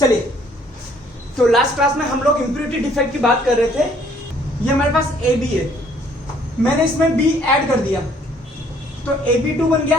चलिए, तो last class में हम लोग इम्प्योरिटी डिफेक्ट की बात कर रहे थे। ये हमारे पास ए बी है, मैंने इसमें बी ऐड कर दिया तो AB2 बन गया,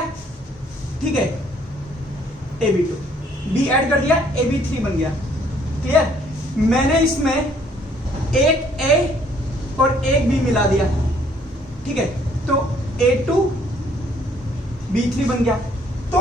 ठीक है, AB2 बी ऐड कर दिया AB3 बन गया। क्लियर? मैंने इसमें एक A और एक B मिला दिया, ठीक है, तो A2 B3 बन गया। तो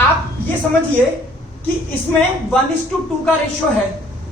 आप ये समझिए कि इसमें 1:2 का रेशियो है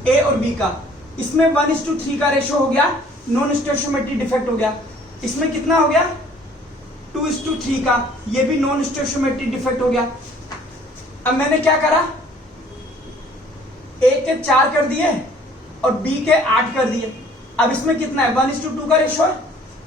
A और B का, इसमें 1:3 का रेशियो हो गया, नॉन स्टोइशियोमेट्रिक डिफेक्ट हो गया। इसमें कितना हो गया? 2:3 का, ये भी नॉन स्टोइशियोमेट्रिक डिफेक्ट हो गया। अब मैंने क्या करा, A के 4 कर दिए और B के 8 कर दिए। अब इसमें कितना है? 1:2 का रेशियो है,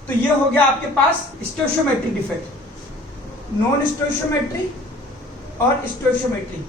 तो ये हो गया आपके पास स्टोइशियोमेट्रिक डिफेक्ट। नॉन स्टोइशियोमेट्रिक और स्टोइशियोमेट्रिक,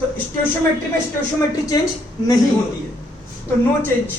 तो स्टोइशियोमेट्री में स्टोइशियोमेट्री चेंज नहीं होती है, तो नो चेंज,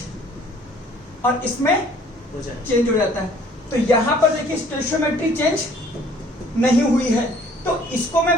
और इसमें चेंज हो जाता है। तो यहां पर देखिए स्टोइशियोमेट्री चेंज नहीं हुई है, तो इसको मैं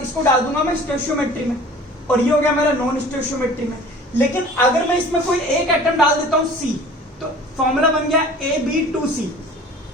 इसको डाल दूंगा मैं स्टोइशियोमेट्री में, और ये हो गया मेरा नॉन स्टोइशियोमेट्री में। लेकिन अगर मैं इसमें कोई एक एटम डाल देता हूं C, तो फॉर्मूला बन गया AB2C।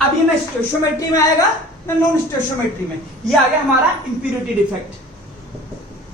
अब ये ना स्टोइशियोमेट्री में आएगा ना नॉन स्टोइशियोमेट्री में, ये आ गया हमारा इम्प्योरिटी डिफेक्ट।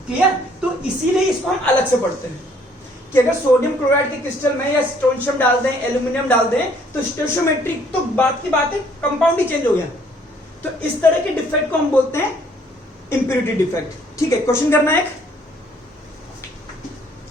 क्लियर? तो इसीलिए इसको हम अलग से पढ़ते हैं कि अगर सोडियम क्लोराइड के क्रिस्टल में या स्ट्रोंशियम डाल दें, एल्यूमिनियम डाल दें, तो स्टोइशियोमेट्रिक तो बात की बात है, कंपाउंड ही चेंज हो गया। तो इस तरह के डिफेक्ट को हम बोलते हैं इम्प्योरिटी डिफेक्ट। ठीक है, क्वेश्चन करना है, एक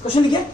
क्वेश्चन लिखिए,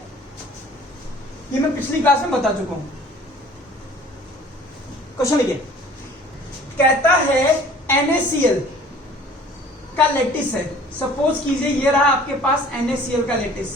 ये मैं पिछली क्लास में बता चुका हूं। क्वेश्चन लिखिए, कहता है NaCl का लेटिस है। सपोज कीजिए ये रहा आपके पास NaCl का लेटिस,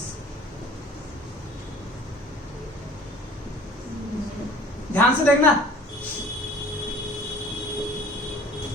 ध्यान से देखना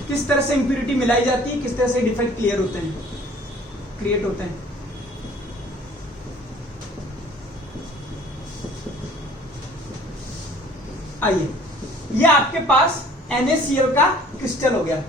किस तरह से इंप्योरिटी मिलाई जाती है, किस तरह से डिफेक्ट क्लियर होते हैं, क्रिएट होते हैं। आइए, ये आपके पास NaCl का क्रिस्टल हो गया।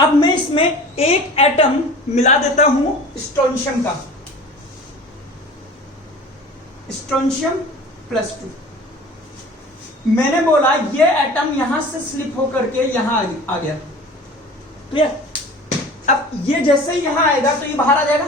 अब मैं इसमें एक एटम मिला देता हूं स्ट्रोंशियम का, स्ट्रोंशियम +2। मैंने बोला ये एटम यहां से स्लिप होकर के यहां आ गया। क्लियर? अब ये जैसे ही यहां आएगा तो ये बाहर आ जाएगा,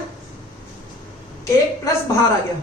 1+ बाहर आ गया,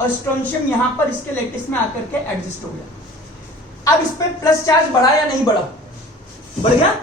और स्ट्रोंशियम यहां पर इसके लेटिस में आकर के एडजस्ट हो गया। अब इस पे प्लस चार्ज बढ़ा या नहीं बढ़ा? बढ़ गया।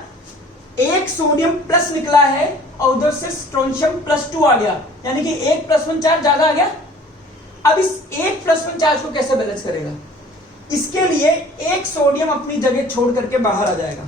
एक सोडियम प्लस निकला है और उधर से स्ट्रोंशियम +2 आ गया, यानी कि 1+1 चार्ज ज्यादा आ गया। अब इस 1+1 चार्ज को कैसे बैलेंस करेगा? इसके लिए एक सोडियम अपनी जगह छोड़ करके बाहर आ जाएगा।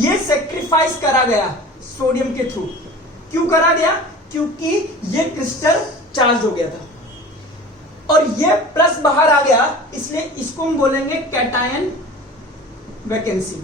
ये सेक्रीफाइस करा गया सोडियम के थ्रू। क्यों करा गया? क्योंकि ये क्रिस्टल चार्ज हो गया था और ये प्लस बाहर आ गया, इसलिए इसको हम बोलेंगे कैटायन वैकेंसी।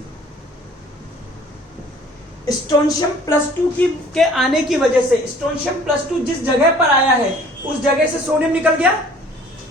स्ट्रोंशियम +2 के आने की वजह से, स्ट्रोंशियम +2 जिस जगह पर आया है उस जगह से सोडियम निकल गया।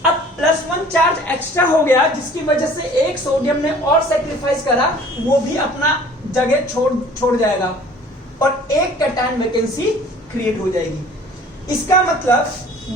अब +1 चार्ज एक्स्ट्रा हो गया, जिसकी वजह से एक सोडियम ने और सेक्रीफाइस करा, वो भी अपना जगह छोड़ जाएगा और एक कैटायन वैकेंसी क्रिएट हो जाएगी। इसका मतलब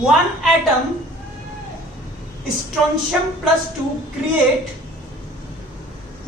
1 atom strontium +2 create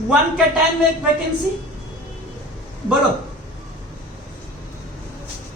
1 cation vacancy. बोलो,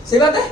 सही बात है?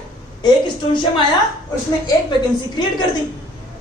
एक स्ट्रोंशियम आया और उसने एक वैकेंसी क्रिएट कर दी।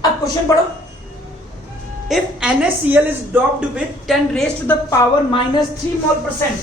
अब क्वेश्चन पढ़ो, if NaCl is doped with 10⁻³ mol%,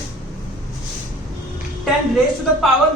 10⁻³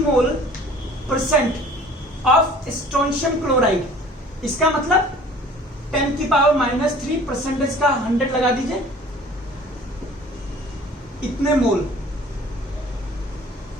mol% of strontium chloride, इसका मतलब 10⁻³ परसेंटेज का 100 लगा दीजिए, इतने मोल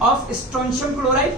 ऑफ स्ट्रोंशियम क्लोराइड,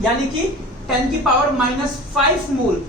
यानी कि 10⁻⁵ मोल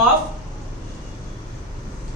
ऑफ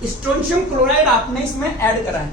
स्ट्रोंशियम क्लोराइड आपने इसमें ऐड करा है।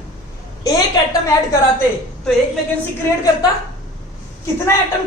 एक एटम ऐड कराते तो एक वैकेंसी क्रिएट करता, कितना एटम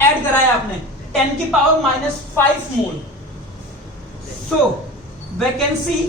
ऐड कराया आपने? 10⁻⁵ मोल। सो वैकेंसी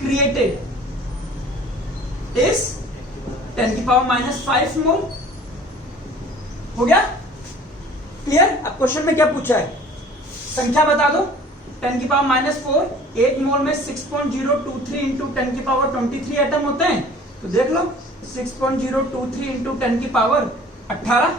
क्रिएटेड इज 10⁻⁵ मोल। हो गया? क्लियर? अब क्वेश्चन में क्या पूछा है, संख्या बता दो 10 की पावर -4, 1 मोल में 6.023 इंटू 10 की पावर 23 एटम होते हैं। तो देख लो 6.023 इंटू 10 की पावर 18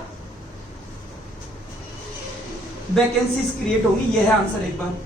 वैकेंसीज क्रिएट होगी। यह है आंसर। एक बार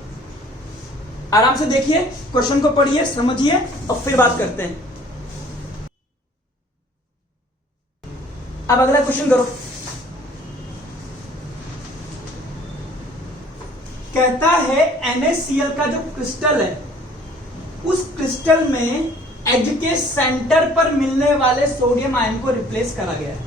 आराम से देखिए, क्वेश्चन को पढ़िए, समझिए और फिर बात करते हैं। अब अगला क्वेश्चन करो। कहता है NaCl का जो क्रिस्टल है, उस क्रिस्टल में एज के सेंटर पर मिलने वाले सोडियम आयन को रिप्लेस करा गया है।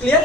क्लियर?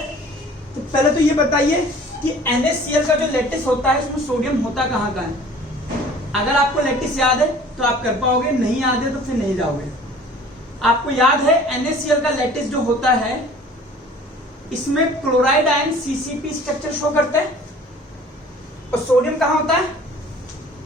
तो पहले तो ये बताइए कि NaCl का जो लैटिस होता है उसमें सोडियम होता कहां का है? अगर आपको लैटिस याद है तो आप कर पाओगे, नहीं याद है तो फिर नहीं जाओगे। आपको याद है NaCl का लैटिस जो होता है, इसमें chloride ion CCP structure show करते हैं और सोडियम कहां होता है?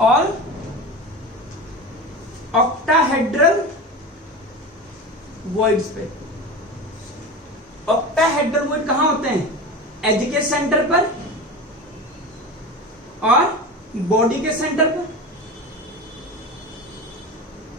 ऑल ऑक्टाहेड्रल वॉइड्स पे। ऑक्टाहेड्रल वॉइड कहां होते हैं? एज के सेंटर पर और बॉडी के सेंटर पर,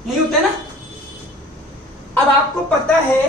नहीं होते ना? अब आपको पता है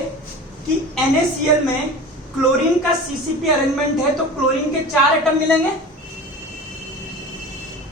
कि NaCl में क्लोरीन का CCP अरेंजमेंट है, तो क्लोरीन के 4 एटम मिलेंगे,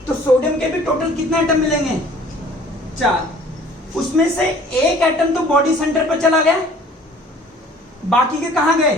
तो सोडियम के भी टोटल कितने एटम मिलेंगे? 4। उसमें से एक एटम तो बॉडी सेंटर पर चला गया, बाकी के कहां गए?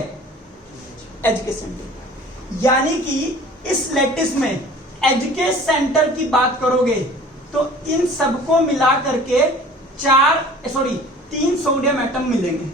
एज के सेंटर। यानी कि इस लैटिस में एज के सेंटर की बात करोगे तो इन सबको मिला करके 3 सोडियम एटम मिलेंगे।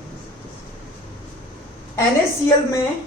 NaCl में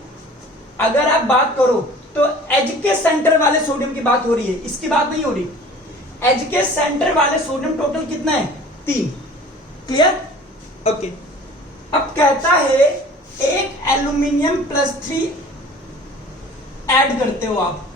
अगर आप बात करो तो एज के सेंटर वाले सोडियम की बात हो रही है, इसकी बात नहीं हो रही। एज के सेंटर वाले सोडियम टोटल कितना है? 3। क्लियर? ओके। अब कहता है एक एल्यूमिनियम +3 ऐड करते हो आप,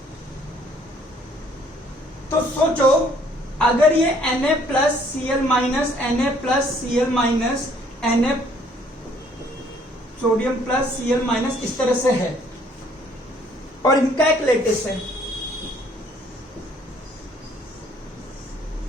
तो सोचो अगर ये Na+Cl- Na सोडियम +Cl- इस तरह से है और इनका एक लैटिस है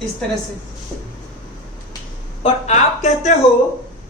इस तरह से, और आप कहते हो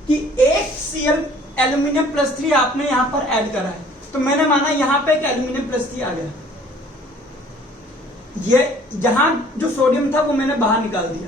कि एक Cl एल्यूमिनियम +3 आपने यहां पर ऐड करा है, तो मैंने माना यहां पे एक एल्यूमिनियम +3 आ गया, ये जहां जो सोडियम था वो मैंने बाहर निकाल दिया,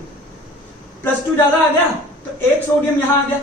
+2 ज्यादा आ गया तो एक सोडियम यहां आ गया,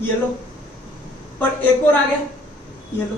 ये लो, और एक और आ गया, ये लो।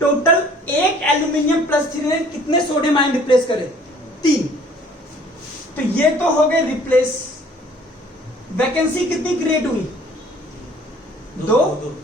टोटल एक एल्यूमिनियम +3 ने कितने सोडियम आयन रिप्लेस करे? 3। तो ये तो हो गए रिप्लेस। वैकेंसी कितनी क्रिएट हुई? 2।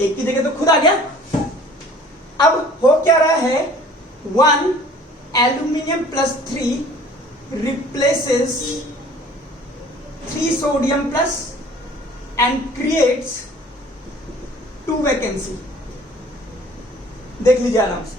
एक की जगह तो खुद आ गया। अब हो क्या रहा है? 1 aluminium +3 replaces 3 sodium plus and creates 2 vacancy। देख लीजिए आराम से,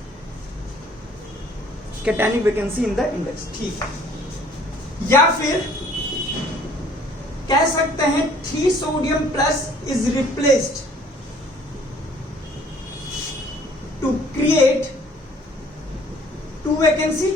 cationic vacancy in the index. ठीक है, या फिर कह सकते हैं 3 sodium plus is replaced to create 2 vacancy.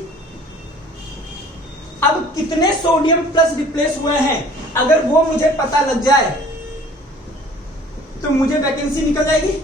अब कितने सोडियम प्लस रिप्लेस हुए हैं अगर वो मुझे पता लग जाए तो मुझे वैकेंसी निकल जाएगी।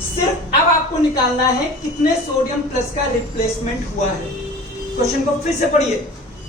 सिर्फ अब आपको निकालना है कितने सोडियम प्लस का रिप्लेसमेंट हुआ है। क्वेश्चन को फिर से पढ़िए।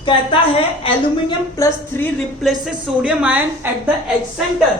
कहता है aluminium +3 replaces sodium ion at the edge centre.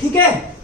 ठीक है,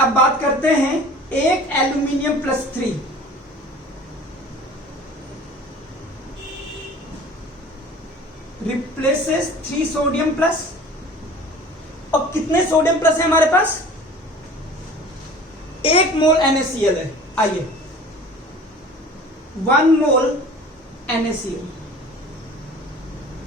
अब बात करते हैं एक एल्यूमिनियम +3 रिप्लेसेस 3 सोडियम प्लस, और कितने सोडियम प्लस है हमारे पास? 1 मोल NaCl है। आइए 1 मोल NaCl,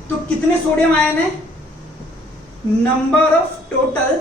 तो कितने सोडियम आयन है? Number of total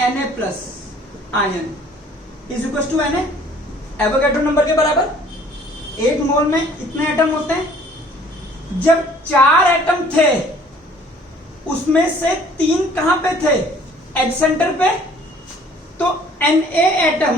Na plus ion is equal to Na, Avogadro number के बराबर। 1 मोल में इतने एटम होते हैं। जब 4 एटम थे उसमें से 3 कहां पे थे? एज सेंटर पे। तो Na atom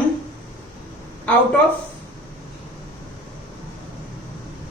out of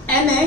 Na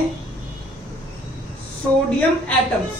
sodium atoms,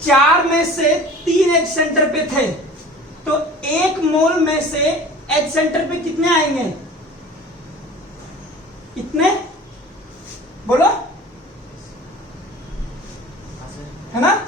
4 में से 3 H सेंटर पे थे, तो 1 मोल में से H सेंटर पे कितने आएंगे? कितने बोलो, है ना?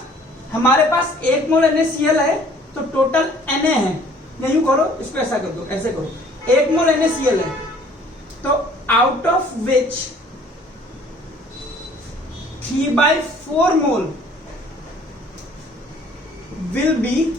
हमारे पास 1 मोल NaCl है, तो टोटल Na है, या यूं करो, इसको ऐसा कर दो, ऐसे करो, 1 मोल NaCl है, तो out of which 3/4 mole will be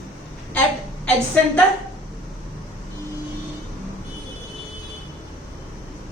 at H center,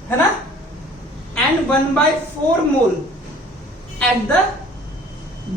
है ना, and 1/4 mole at the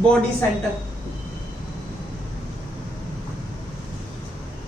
body center.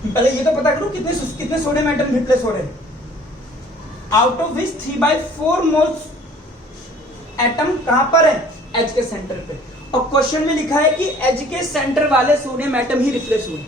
पहले ये तो पता करो कितने सोडियम एटम रिप्लेस हो रहे हैं, out of which 3/4 mole atom कहां पर है? H के सेंटर पे, और क्वेश्चन में लिखा है कि H के सेंटर वाले सोडियम एटम ही रिप्लेस हुए,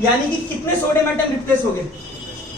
यानी कि कितने सोडियम एटम रिप्लेस हो गए?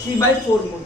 3/4 मोल।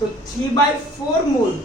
तो 3/4 मोल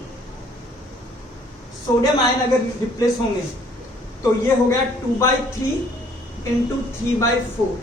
सोडियम आयन अगर रिप्लेस होंगे तो ये हो गया 2/3 इंटू 3/4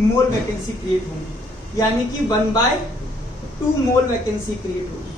मोल वैकेंसी क्रिएट होंगी, यानी कि 1/2 मोल वैकेंसी क्रिएट होगी,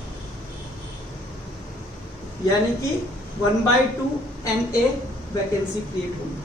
यानी कि 1/2 Na वैकेंसी क्रिएट होगी,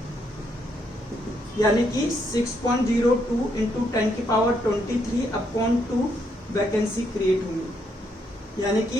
यानी कि 6.02 इंटू 10⁻23/2 वैकेंसी क्रिएट होंगी, यानी कि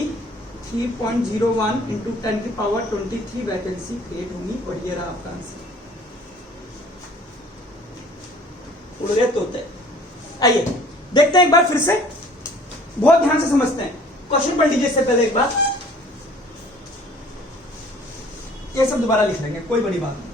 3.01 इंटू 10⁻23 वैकेंसी क्रिएट होंगी, और ये रहा आपका आंसर। उड़ गए तोते। आइए देखते हैं एक बार फिर से, बहुत ध्यान से समझते हैं। क्वेश्चन पढ़ लीजिए इससे पहले एक बार, ये सब दोबारा लिख लेंगे, कोई बड़ी बात नहीं।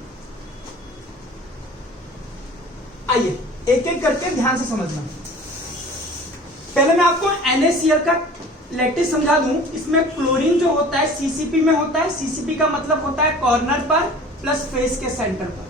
आइए एक एक करके ध्यान से समझना। पहले मैं आपको NaCl का लैटिस समझा दूं। इसमें क्लोरीन जो होता है सीसीपी में होता है, सीसीपी का मतलब होता है कॉर्नर पर प्लस फेस के सेंटर पर,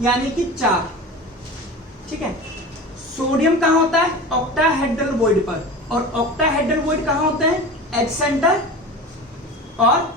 यानी कि 4, ठीक है। सोडियम कहां होता है? ऑक्टाहेड्रल वॉइड पर, और ऑक्टाहेड्रल वॉइड कहां होते हैं? H सेंटर और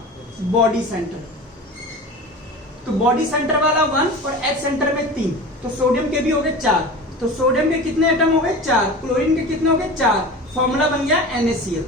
बॉडी सेंटर। तो बॉडी सेंटर वाला 1 और H सेंटर में 3, तो सोडियम के भी हो गए 4। तो सोडियम के कितने एटम हो गए? 4। क्लोरीन के कितने हो गए? 4। फॉर्मूला बन गया NaCl।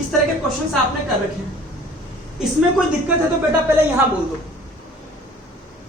इस तरह के क्वेश्चंस आपने कर रखे हैं। इसमें कोई दिक्कत है तो बेटा पहले यहां बोल दो,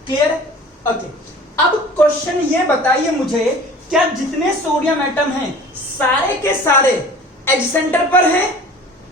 क्लियर है? ओके। अब क्वेश्चन ये बताइए मुझे, क्या जितने सोडियम एटम हैं सारे के सारे H सेंटर पर हैं,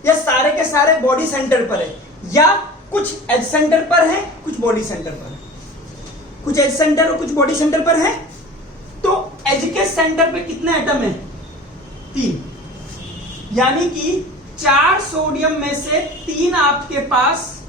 या सारे के सारे बॉडी सेंटर पर है, या कुछ H सेंटर पर है कुछ बॉडी सेंटर पर है? कुछ H सेंटर और कुछ बॉडी सेंटर पर है। तो H के सेंटर पे कितने एटम है? 3, यानी कि 4 सोडियम में से 3 आपके पास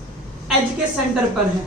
H के सेंटर पर है।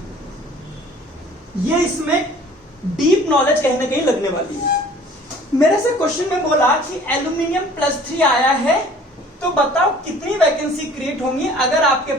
ये इसमें डीप नॉलेज कहीं ना कहीं लगने वाली है। मेरे से क्वेश्चन में बोला कि एल्यूमिनियम +3 आया है, तो बताओ कितनी वैकेंसी क्रिएट होंगी अगर आपके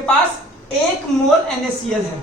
पास 1 मोल NaCl है।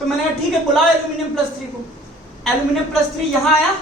तो मैंने कहा ठीक है, बुलाओ एल्यूमिनियम +3 को। एल्यूमिनियम +3 यहां आया,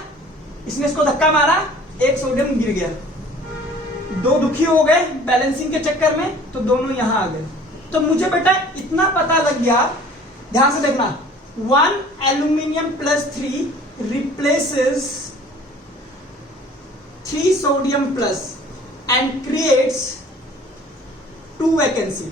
इसने इसको धक्का मारा, 1 सोडियम गिर गया, 2 दुखी हो गए बैलेंसिंग के चक्कर में, तो दोनों यहां आ गए। तो मुझे बेटा इतना पता लग गया, ध्यान से देखना, 1 aluminium +3 replaces 3 sodium plus and creates 2 vacancy.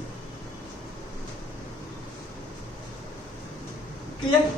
Clear?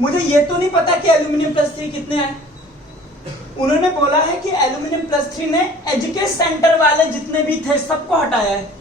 मुझे ये तो नहीं पता कि एल्यूमिनियम +3 कितने आए। उन्होंने बोला है कि एल्यूमिनियम +3 ने H के सेंटर वाले जितने भी थे सबको हटाया है,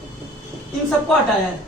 इन सबको हटाया है।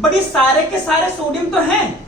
बट ये सारे के सारे सोडियम तो हैं,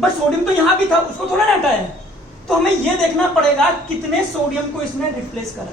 बट सोडियम तो यहां भी था, उसको थोड़ा ना हटाया है। तो हमें यह देखना पड़ेगा कितने सोडियम को इसने रिप्लेस करा।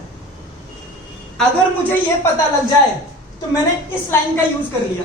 अगर मुझे यह पता लग जाए तो मैंने इस लाइन का यूज कर लिया।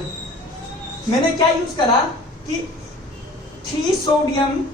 मैंने क्या यूज करा कि 3 sodium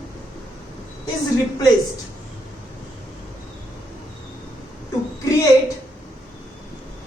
is replaced to create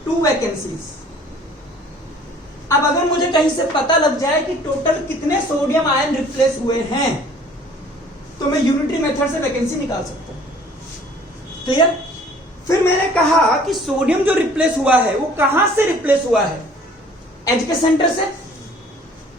2 vacancies. अब अगर मुझे कहीं से पता लग जाए कि टोटल कितने सोडियम आयन रिप्लेस हुए हैं, तो मैं यूनिटरी मेथड से वैकेंसी निकाल सकता हूं। क्लियर? फिर मैंने कहा कि सोडियम जो रिप्लेस हुआ है वो कहां से रिप्लेस हुआ है? एच के सेंटर से।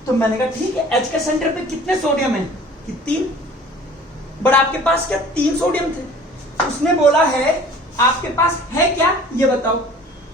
तो मैंने कहा ठीक है, एच के सेंटर पे कितने सोडियम है? कि 3। बट आपके पास क्या 3 सोडियम थे? उसने बोला है आपके पास है क्या ये बताओ।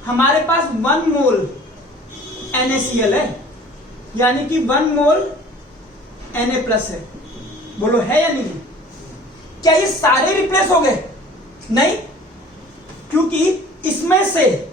हमारे पास 1 मोल NaCl है, यानी कि 1 मोल Na+ है। बोलो है या नहीं है? क्या ये सारे रिप्लेस हो गए? नहीं, क्योंकि इसमें से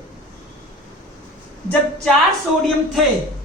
जब 4 सोडियम थे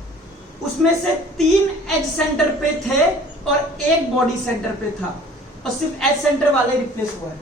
उसमें से 3 एच सेंटर पे थे और 1 बॉडी सेंटर पे था, और सिर्फ एच सेंटर वाले रिप्लेस हुआ है।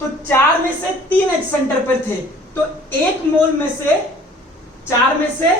तो 4 में से 3 एच सेंटर पे थे, तो 1 मोल में से 4 में से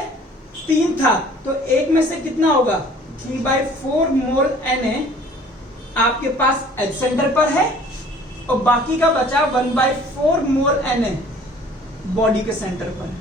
3 था, तो 1 में से कितना होगा? 3/4 मोल Na आपके पास एच सेंटर पर है, और बाकी का बचा 1/4 मोल Na बॉडी के सेंटर पर है।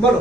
बोलो,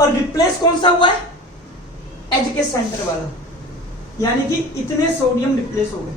और रिप्लेस कौन सा हुआ है? एच के सेंटर वाला, यानी कि इतने सोडियम रिप्लेस हो गए।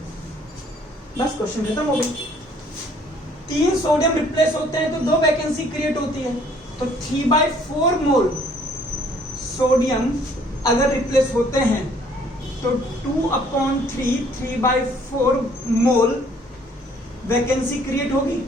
बस क्वेश्चन खत्म हो गई। 3 सोडियम रिप्लेस होते हैं तो 2 वैकेंसी क्रिएट होती है। तो 3/4 मोल सोडियम अगर रिप्लेस होते हैं तो 2/3 3/4 मोल वैकेंसी क्रिएट होगी,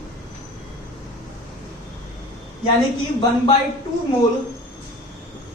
यानी कि 1/2 मोल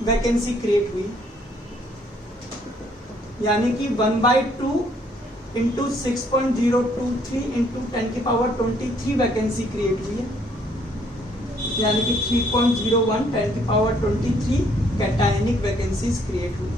वैकेंसी क्रिएट हुई, यानी कि 1/2 इंटू 6.023 इंटू 10⁻23 वैकेंसी क्रिएट हुई है, यानी कि 3.01 10⁻23 कैटायनिक वैकेंसीज क्रिएट हुई।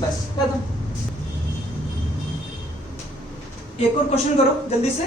बस खत्म। एक और क्वेश्चन करो जल्दी से।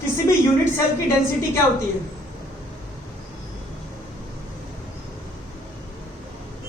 किसी भी यूनिट सेल की डेंसिटी क्या होती है?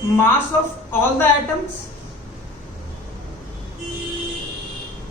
Mass of all the atoms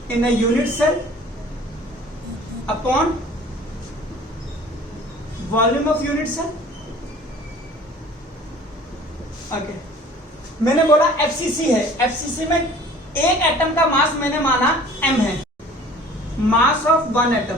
in a unit cell upon volume of unit cell. Okay. मैंने बोला FCC है, FCC में एक एटम का मास मैंने माना m है, मास ऑफ 1 एटम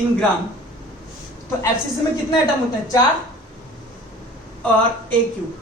इन ग्राम। तो FCC में कितने एटम होते हैं? 4 और A क्यूब।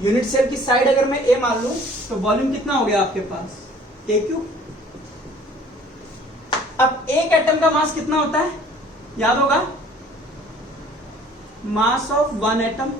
यूनिट सेल की साइड अगर मैं A मान लूं तो वॉल्यूम कितना हो गया आपके पास? A cube. अब एक एटम का मास कितना होता है? याद होगा, मास ऑफ 1 एटम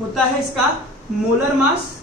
होता है इसका मोलर मास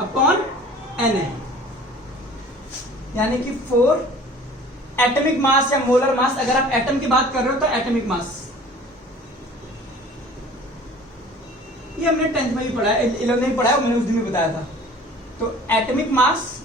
अपॉन Na, यानी कि 4 एटॉमिक मास या मोलर मास। अगर आप एटम की बात कर रहे हो तो एटॉमिक मास, ये हमने 10th में भी पढ़ा है, 11th में भी पढ़ा है, मैंने उस दिन भी बताया था। तो atomic mass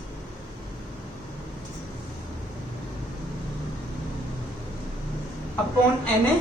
upon Na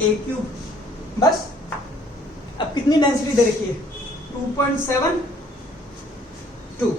A cube. बस। अब कितनी डेंसिटी दे रखी है? 2.72।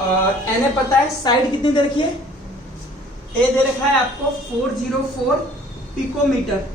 और Na पता है, साइड कितनी दे रखी है? A दे रखा है आपको 404 पिकोमीटर।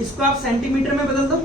इसको आप सेंटीमीटर में बदल दो।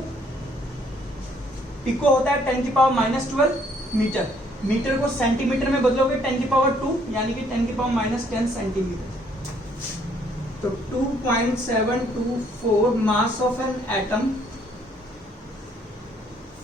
पिको होता है 10⁻⁻12 मीटर, मीटर को सेंटीमीटर में बदलोगे 10⁻2, यानी कि 10⁻10 सेंटीमीटर। तो 2.724 mass of an atom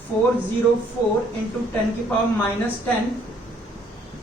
404 into 10⁻10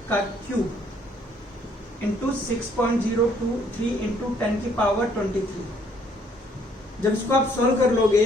का क्यूब इंटू 6.023 इंटू 10⁻23। जब इसको आप सॉल्व कर लोगे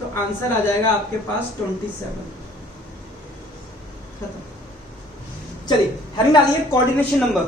तो आंसर आ जाएगा आपके पास 27। खत्म। चलिए हेडिंग डालिए कोऑर्डिनेशन नंबर।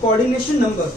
कोऑर्डिनेशन नंबर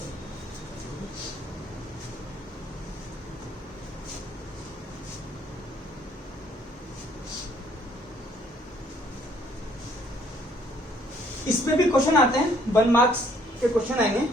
इसमें भी क्वेश्चन आते हैं, 1 मार्क्स के क्वेश्चन आएंगे।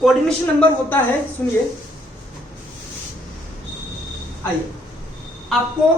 कोऑर्डिनेशन नंबर होता है, सुनिए, आइए, आपको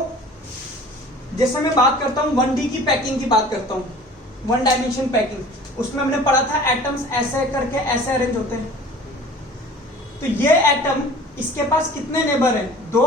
जैसे मैं बात करता हूँ 1D की पैकिंग की बात करता हूँ, 1 डायमेंशन पैकिंग, उसमें हमने पढ़ा था एटम्स ऐसे करके ऐसे अरेंज होते हैं। तो ये एटम, इसके पास कितने नेबर हैं? 2।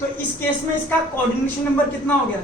तो इस केस में इसका कोऑर्डिनेशन नंबर कितना हो गया?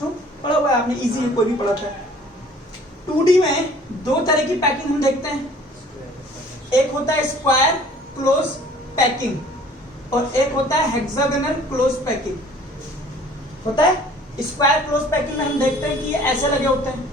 2। पढ़ा हुआ है आपने, इजी है, कोई भी पढ़ा था। 2D में 2 तरह की पैकिंग हम देखते हैं, एक होता है स्क्वायर क्लोज पैकिंग और एक होता है हेक्सागोनल क्लोज पैकिंग। होता है स्क्वायर क्लोज पैकिंग में हम देखते हैं कि ये ऐसे लगे होते हैं,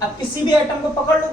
अब किसी भी एटम को पकड़ लो,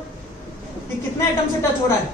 ये कितने एटम से टच हो रहा है?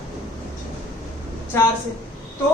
4 से। तो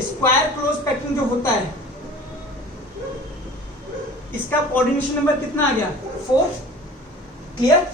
स्क्वायर क्लोज पैकिंग जो होता है, इसका कोऑर्डिनेशन नंबर कितना आ गया? 4। क्लियर?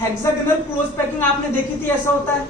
हेक्सागोनल क्लोज पैकिंग आपने देखी थी, ऐसा होता है।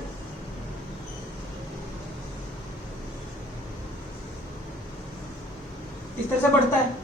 इस तरह से बढ़ता है।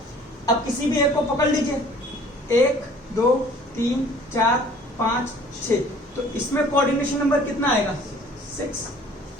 अब किसी भी एक को पकड़ लीजिए, 1 2 3 4 5 6, तो इसमें कोऑर्डिनेशन नंबर कितना आएगा? 6।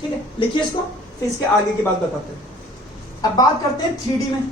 ठीक है, लिखिए इसको, फिर इसके आगे की बात बताते हैं। अब बात करते हैं 3D में।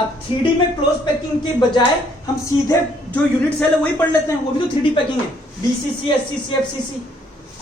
अब 3D में क्लोज पैकिंग के बजाय हम सीधे जो यूनिट सेल है वही पढ़ लेते हैं, वो भी तो 3D पैकिंग है, BCC SCC FCC।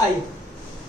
आइए,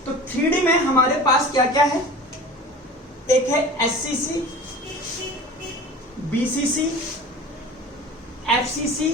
तो 3D में हमारे पास क्या क्या है? एक है SCC, BCC, FCC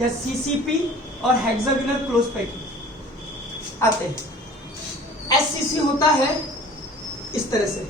या CCP और हेक्सागोनल क्लोज पैकिंग आते हैं। SCC होता है इस तरह से,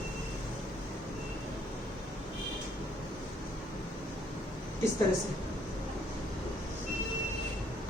इस तरह से।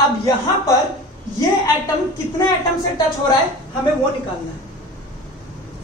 अब यहां पर ये एटम कितने एटम से टच हो रहा है, हमें वो निकालना है।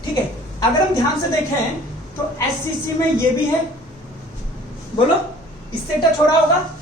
ठीक है, अगर हम ध्यान से देखें तो SCC में ये भी है, बोलो, इससे टच हो रहा होगा।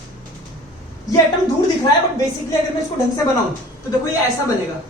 ये एटम दूर दिख रहा है, बट बेसिकली अगर मैं इसको ढंग से बनाऊं तो देखो ये ऐसा बनेगा,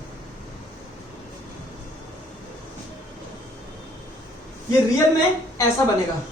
ये रियल में ऐसा बनेगा।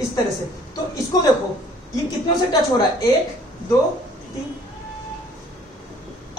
इस तरह से। तो इसको देखो, ये कितनों से टच हो रहा है? 1 2 3।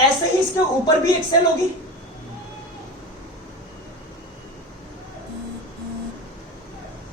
ऐसे ही इसके ऊपर भी एक सेल होगी,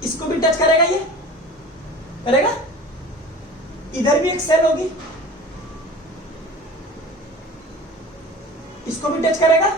इसको भी टच करेगा, ये करेगा। इधर भी एक सेल होगी, इसको भी टच करेगा।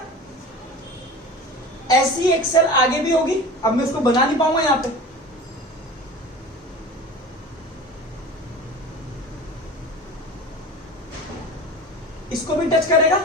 ऐसी एक सेल आगे भी होगी, अब मैं उसको बना नहीं पाऊंगा यहां पे। इसको भी टच करेगा,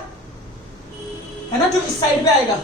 है ना, जो इस साइड पे आएगा।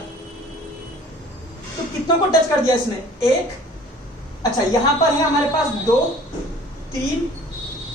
तो कितनों को टच कर दिया इसने? 1। अच्छा, यहां पर है हमारे पास 2 3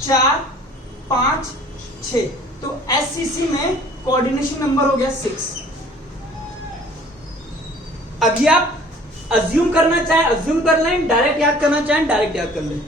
4 5 6। तो SCC में कोऑर्डिनेशन नंबर हो गया 6। अभी आप अज्यूम करना चाहें अज्यूम कर लें, डायरेक्ट याद करना चाहें डायरेक्ट याद कर लें।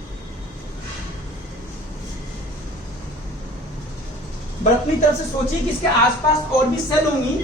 बट अपनी तरफ से सोचिए कि इसके आसपास और भी सेल होंगी,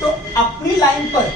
तो अपनी लाइन पर,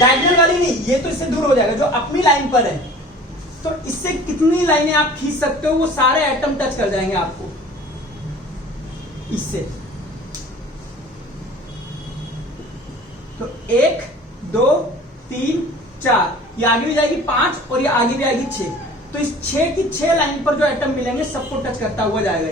डायगोनल वाली नहीं, ये तो इससे दूर हो जाएगा, जो अपनी लाइन पर है, तो इससे कितनी लाइनें आप खींच सकते हो, वो सारे एटम टच कर जाएंगे आपको इससे। तो 1 2 3 4, ये आगे भी जाएगी 5 और ये आगे भी आएगी 6। तो इस 6 की 6 लाइन पर जो एटम मिलेंगे सबको टच करता हुआ जाएगा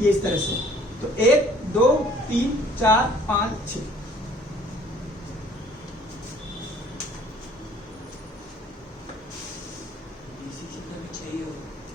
ये इस तरह से। तो 1 2 3 4 5 6।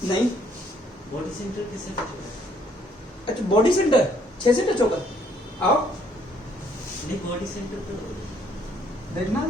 नहीं, बॉडी सेंटर किससे टच होगा? अच्छा, बॉडी सेंटर 6 से टच होगा। आओ, नहीं, बॉडी सेंटर तो देखना।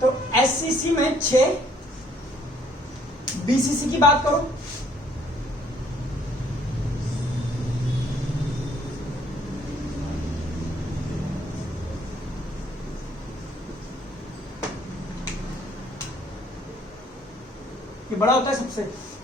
तो SCC में 6, BCC की बात करो, ये बड़ा होता है सबसे,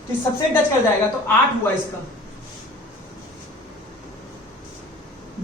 तो सबसे टच कर जाएगा, तो 8 हुआ इसका।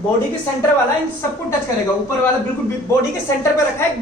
बॉडी के सेंटर वाला इन सबको टच करेगा, ऊपर वाला बिल्कुल बॉडी के सेंटर पे रखा है एक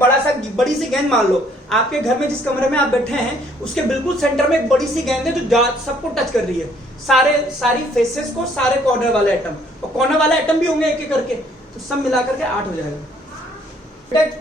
बड़ी सी गेंद। मान लो आपके घर में जिस कमरे में आप बैठे हैं उसके बिल्कुल सेंटर में एक बड़ी सी गेंद है जो सबको टच कर रही है, सारी फेसेस को, सारे कॉर्नर वाले एटम, और कॉर्नर वाले एटम भी होंगे एक एक करके, तो सब मिलाकर के 8 हो जाएगा।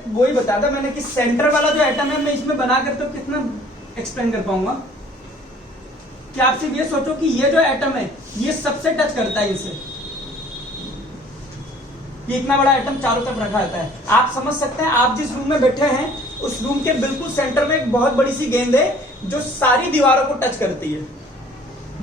वही बता था मैंने कि सेंटर वाला जो एटम है मैं इसमें बना कर तो कितना एक्सप्लेन कर पाऊंगा। क्या आप सिर्फ ये सोचो कि ये जो एटम है ये सबसे टच करता है इनसे, ये इतना बड़ा एटम चारों तरफ रखा रहता है। आप समझ सकते हैं आप जिस रूम में बैठे हैं उस रूम के बिल्कुल सेंटर में एक बहुत बड़ी सी गेंद है जो सारी दीवारों को टच करती है,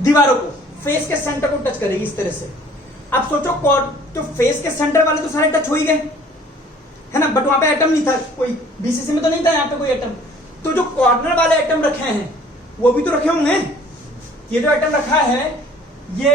दीवारों को, फेस के सेंटर को टच करेगी इस तरह से। आप सोचो तो फेस के सेंटर वाले तो सारे टच हो ही गए है ना, बट वहां पे एटम नहीं था, कोई बीसीसी में तो नहीं था यहाँ पे कोई एटम, तो जो कॉर्नर वाले एटम रखे हैं वो भी तो रखे होंगे। ये जो एटम रखा है ये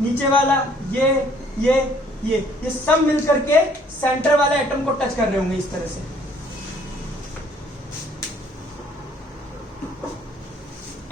नीचे वाला ये सब मिलकर के सेंटर वाले एटम को टच कर रहे होंगे इस तरह से।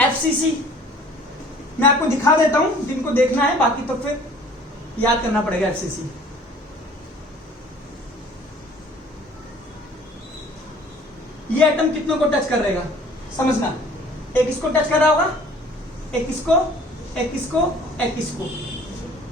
एफसीसी मैं आपको दिखा देता हूं जिनको देखना है, बाकी तो फिर याद करना पड़ेगा। एफसीसी ये एटम कितनों को टच कर रहेगा समझना, एक इसको टच कर रहा होगा, एक इसको, एक इसको, एक इसको,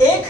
एक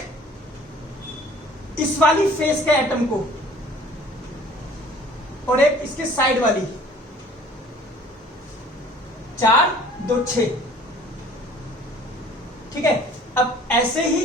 इस वाली फेस के एटम को, और एक इसके साइड वाली। 4 2 6, ठीक है। अब ऐसे ही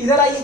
इधर आइए,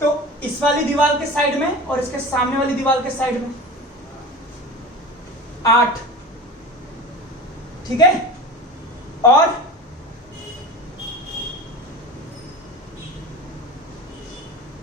तो इस वाली दीवार के साइड में और इसके सामने वाली दीवार के साइड में 8, ठीक है। और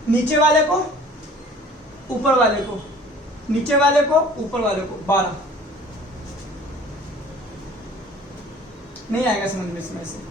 नीचे वाले को, ऊपर वाले को, नीचे वाले को, ऊपर वाले को 12। नहीं आएगा समझ में इसमें से।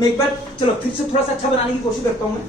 मैं एक बार चलो फिर से थोड़ा सा अच्छा बनाने की कोशिश करता हूं मैं।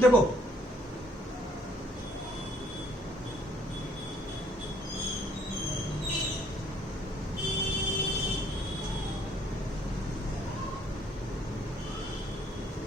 देखो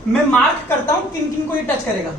मैं मार्क करता हूं किन किन को ये टच करेगा।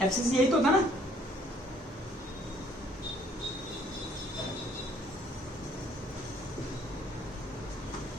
एफसीसी यही तो था ना,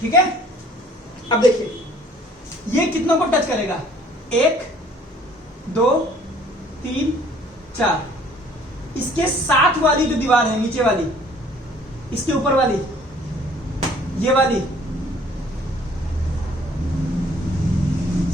ठीक है। अब देखिए ये कितनों को टच करेगा, 1 2 3 4। इसके साथ वाली जो दीवार है नीचे वाली, इसके ऊपर वाली, ये वाली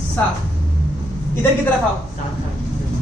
7, इधर की तरफ आओ,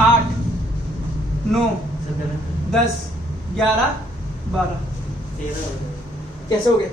8 9 10 11 12 कैसे हो गए?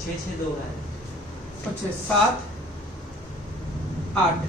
6 6 2 है, अच्छा 7 8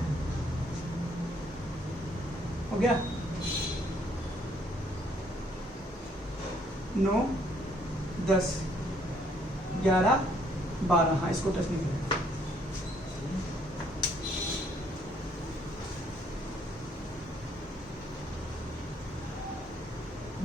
हो गया, 9 10 11 12। हाँ इसको टच नहीं किया।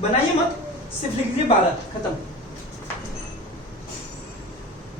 बनाइए मत, सिर्फ लिख दीजिए 12, खत्म।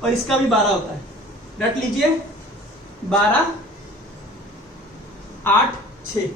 और इसका भी 12 होता है, रट लीजिए 12 8 6,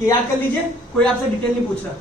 ये याद कर लीजिए, कोई आपसे डिटेल नहीं पूछ रहा।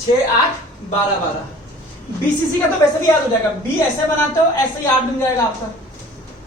6 8 12 12। बीसीसी का तो वैसे भी याद हो जाएगा, बी ऐसे बनाते हो ऐसे ही 8 बन जाएगा आपका,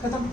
खत्म।